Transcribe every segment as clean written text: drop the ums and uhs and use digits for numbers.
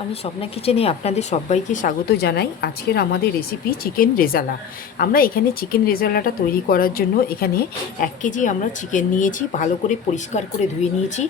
আমি স্বপ্না কিচেনে আপনাদের সবাইকে স্বাগত জানাই। আজকের আমাদের রেসিপি চিকেন রেজালা। আমরা এখানে চিকেন রেজালাটা তৈরি করার জন্য এখানে 1 কেজি আমরা চিকেন নিয়েছি, ভালো করে পরিষ্কার করে ধুয়ে নিয়েছি,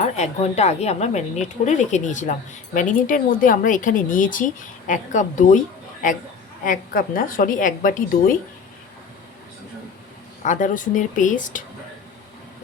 আর 1 ঘন্টা আগে আমরা ম্যারিনেট করে রেখে নিয়েছিলাম। ম্যারিনেটের মধ্যে আমরা এখানে নিয়েছি 1 কাপ দই, এক কাপ না সরি 1 বাটি দই, আদা রসুনের পেস্ট,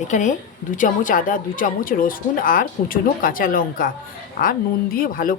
এখানে 2 চামচ আদা, 2 চামচ রসুন আর কুচনো কাঁচা লঙ্কা, আর নুন দিয়ে ভালো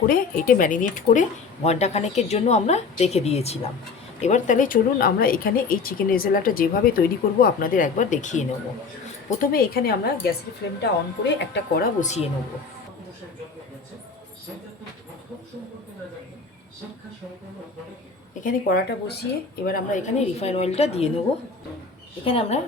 করে এটা ম্যারিনেট করে ঘন্টাখানেকের জন্য আমরা রেখে দিয়েছিলাম। এবার তাহলে চলুন আমরা এখানে এই চিকেন রেজালাটা যেভাবে তৈরি করব আপনাদের একবার দেখিয়ে নেব। প্রথমে এখানে আমরা গ্যাসের ফ্লেমটা অন করে একটা কড়া বসিয়ে নেব। এখানে কড়াটা বসিয়ে এবার আমরা এখানে রিফাইন অয়েলটা দিয়ে নেব। এখানে আমরা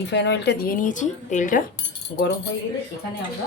রিফাইন অয়েলটা দিয়ে নিয়েছি। তেলটা গরম হয়ে গেলে এখানে আমরা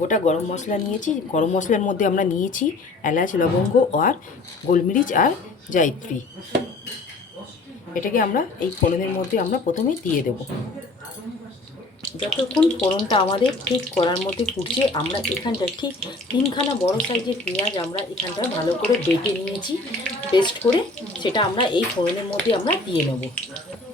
গোটা গরম মশলা নিয়েছি। গরম মশলার মধ্যে আমরা নিয়েছি এলাচ, লবঙ্গ আর গোলমরিচ আর জায়িত্রী। এটাকে আমরা এই ফোড়নের মধ্যে আমরা প্রথমে দিয়ে দেব। যতক্ষণ ফোড়নটা আমাদের ঠিক করার মধ্যে ফুটছে, আমরা এখানটা ঠিক 3খানা বড় সাইজের পেঁয়াজ আমরা এখানটা ভালো করে বেটে নিয়েছি, পেস্ট করে সেটা আমরা এই ফোড়নের মধ্যে আমরা দিয়ে নেব।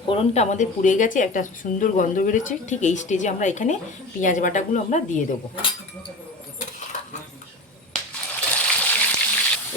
ফোড়নটা আমাদের পুড়ে গেছে, একটা সুন্দর গন্ধ বেরোচ্ছে। ঠিক এই স্টেজে আমরা এখানে পেঁয়াজ বাটাগুলো আমরা দিয়ে দেব।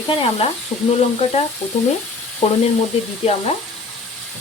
এখানে আমরা শুকনো লঙ্কাটা প্রথমে ফোড়নের মধ্যে দিতে আমরা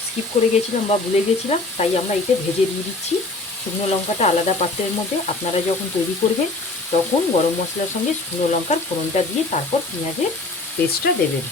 স্কিপ করে গেছিলাম বা ভুলে গেছিলাম, তাই আমরা এটা ভেজে দিয়ে দিচ্ছি। শুকনো লঙ্কাটা আলাদা পাত্রের মধ্যে আপনারা যখন তৈরি করবেন তখন গরম মশলার সঙ্গে শুকনো লঙ্কার ফোড়নটা দিয়ে তারপর পেঁয়াজের পেস্টটা দেবেন।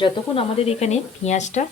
যতক্ষণ আমাদের এখানে পেঁয়াজটা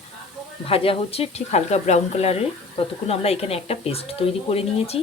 ভাজা হচ্ছে ঠিক হালকা ব্রাউন কালারের, ততক্ষণ আমরা এখানে একটা পেস্ট তৈরি করে নিয়েছি।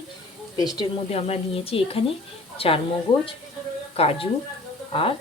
পেস্টের মধ্যে আমরা নিয়েছি এখানে চারমগজ, কাজু আর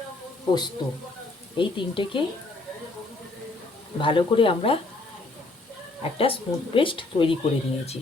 পোস্ত, এই তিনটেকে ভালো করে আমরা একটা স্মুথ পেস্ট তৈরি করে নিয়েছি।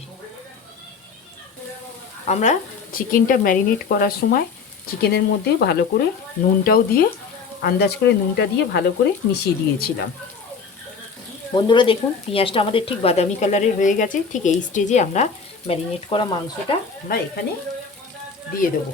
আমরা চিকেনটা ম্যারিনেট করার সময় চিকেনের মধ্যে ভালো করে নুনটাও দিয়ে আন্দাজ করে নুনটা দিয়ে ভালো করে মিশিয়ে দিয়েছিলাম। বন্ধুরা দেখুন, পেঁয়াজটা আমাদের ঠিক বাদামি কালারের হয়ে গেছে। ঠিক এই স্টেজে আমরা ম্যারিনেট করা মাংসটা আমরা এখানে দিয়ে দেবো।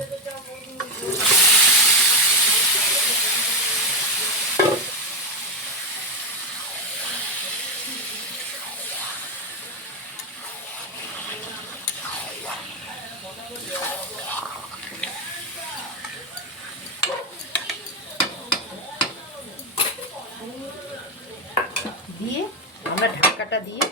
দিয়ে আমরা ঢাকাটা দিয়ে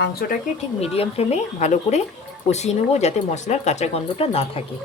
মাংসটাকে ঠিক মিডিয়াম ফ্লেমে ভালো করে কষিয়ে নেবো, যাতে মশলার কাঁচা গন্ধটা না থাকে।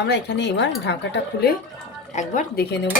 আমরা এখানে এবার ঢাকাটা খুলে একবার দেখে নেব।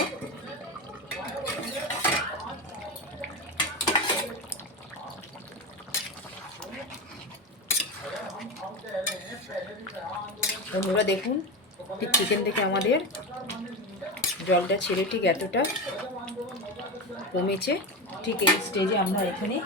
বন্ধুরা দেখুন, ঠিক চিকেন থেকে আমাদের জলটা ছেড়ে ঠিক এতটা কমেছে। ঠিক এই স্টেজে আমরা এখানে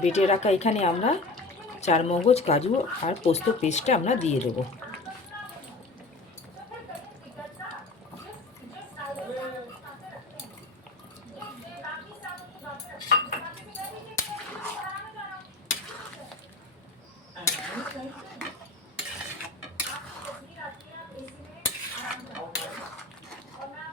বেটে রাখা এখানে আমরা চারমগজ, কাজু আর পোস্ত পেস্টটা আমরা দিয়ে দেবো।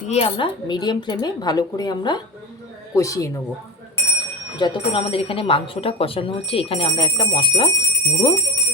দিয়ে আমরা মিডিয়াম ফ্লেমে ভালো করে আমরা কষিয়ে নেব। যতক্ষণ আমাদের এখানে মাংসটা কষানো হচ্ছে, এখানে আমরা একটা মশলা গুঁড়ো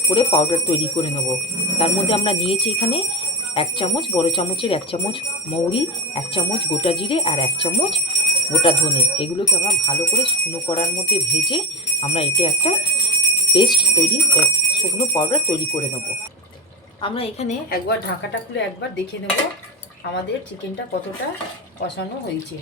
করে পাউডার তৈরি করে নেব। তার মধ্যে আমরা নিয়েছি এখানে 1 চামচ, বড় চামচের 1 চামচ মৌরি, 1 চামচ গোটা জিরে আর 1 চামচ গোটা ধনে। এগুলোকে আমরা ভালো করে শুকনো কড়ার মধ্যে ভেজে আমরা এটা একটা পেস্ট তৈরি, শুকনো পাউডার তৈরি করে নেব। আমরা এখানে একবার ঢাকাটা খুলে একবার দেখে নেব আমাদের চিকেনটা কতটা কষানো হয়েছে।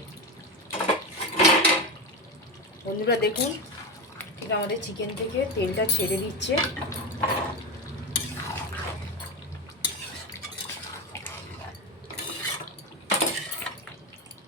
বন্ধুরা দেখুন, ঠিক আমাদের চিকেন থেকে তেলটা ছেড়ে দিচ্ছে।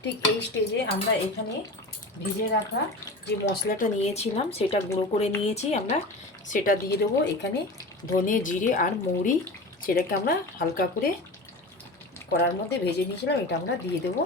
ঠিক এই স্টেজে আমরা এখানে ভেজে রাখা যে মশলাটা নিয়েছিলাম সেটা গুঁড়ো করে নিয়েছি, আমরা সেটা দিয়ে দেবো। এখানে ধনে, জিরে আর মৌরি, সেটাকে আমরা হালকা করে কড়ার মধ্যে ভেজে নিয়েছিলাম, এটা আমরা দিয়ে দেবো।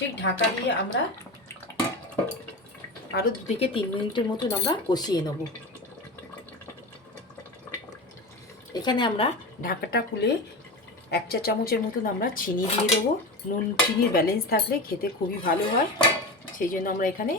ঠিক ঢাকা দিয়ে আমরা আরও 2 থেকে 3 মিনিটের মতন আমরা কষিয়ে নেব। এখানে আমরা ঢাকাটা খুলে 1 চা চামচের মতন আমরা চিনি দিয়ে দেবো। নুন চিনির ব্যালেন্স থাকলে খেতে খুবই ভালো হয়, সেই জন্য আমরা এখানে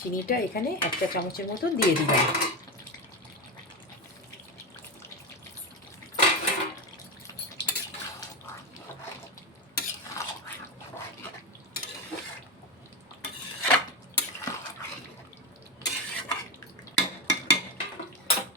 চিনিটা 1 চা চামচের মতন দিয়ে দিলাম।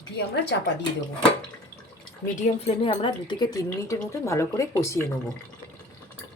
দিয়ে আমরা চাপা দিয়ে দেবো। মিডিয়াম ফ্লেমে আমরা 2 থেকে 3 মিনিটের মতন ভালো করে কষিয়ে নেব।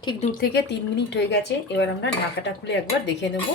ঠিক 2 থেকে 3 মিনিট হয়ে গেছে। এবার আমরা ঢাকাটা খুলে একবার দেখে নেব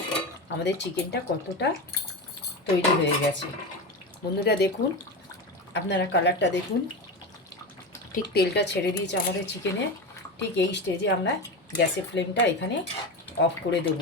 আমাদের চিকেনটা কতটা তৈরি হয়ে গেছে। বন্ধুরা দেখুন, আপনারা কালারটা দেখুন, ঠিক তেলটা ছেড়ে দিয়েছে আমাদের চিকেনে। ঠিক এই স্টেজে আমরা গ্যাসের ফ্লেমটা এখানে অফ করে দেব।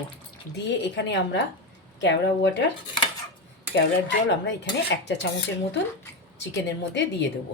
দিয়ে এখানে আমরা কেওড়ার জল আমরা এখানে 1 চা চামচের মতন চিকেনের মধ্যে দিয়ে দেব।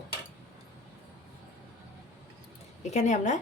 এখানে আমরা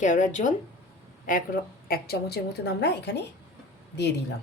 কেওড়ার জল 1 চামচের মতন আমরা এখানে দিয়ে দিলাম।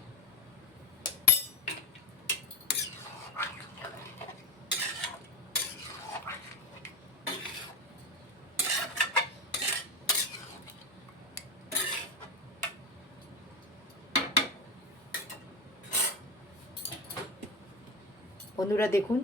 বন্ধুরা দেখুন,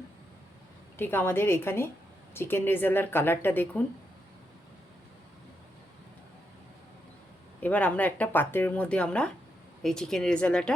ঠিক আমাদের এখানে চিকেন রেজালার কালারটা দেখুন। এবার আমরা একটা পাত্রের মধ্যে আমরা এই চিকেন রেজালাটা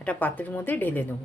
একটা পাত্রের মধ্যে ঢেলে নেব।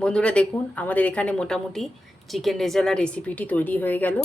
বন্ধুরা দেখুন, আমাদের এখানে মোটামুটি চিকেন রেজালা রেসিপিটি তৈরি হয়ে গেল।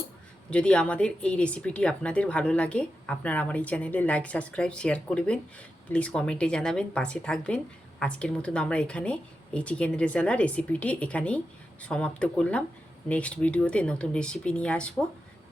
যদি আমাদের এই রেসিপিটি আপনাদের ভালো লাগে, আপনারা আমার এই চ্যানেলে লাইক, সাবস্ক্রাইব, শেয়ার করবেন। প্লিজ কমেন্টে জানাবেন, পাশে থাকবেন। আজকের মতন আমরা এখানে এই চিকেন রেজালা রেসিপিটি এখানেই সমাপ্ত করলাম। নেক্সট ভিডিওতে নতুন রেসিপি নিয়ে আসবো।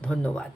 ধন্যবাদ।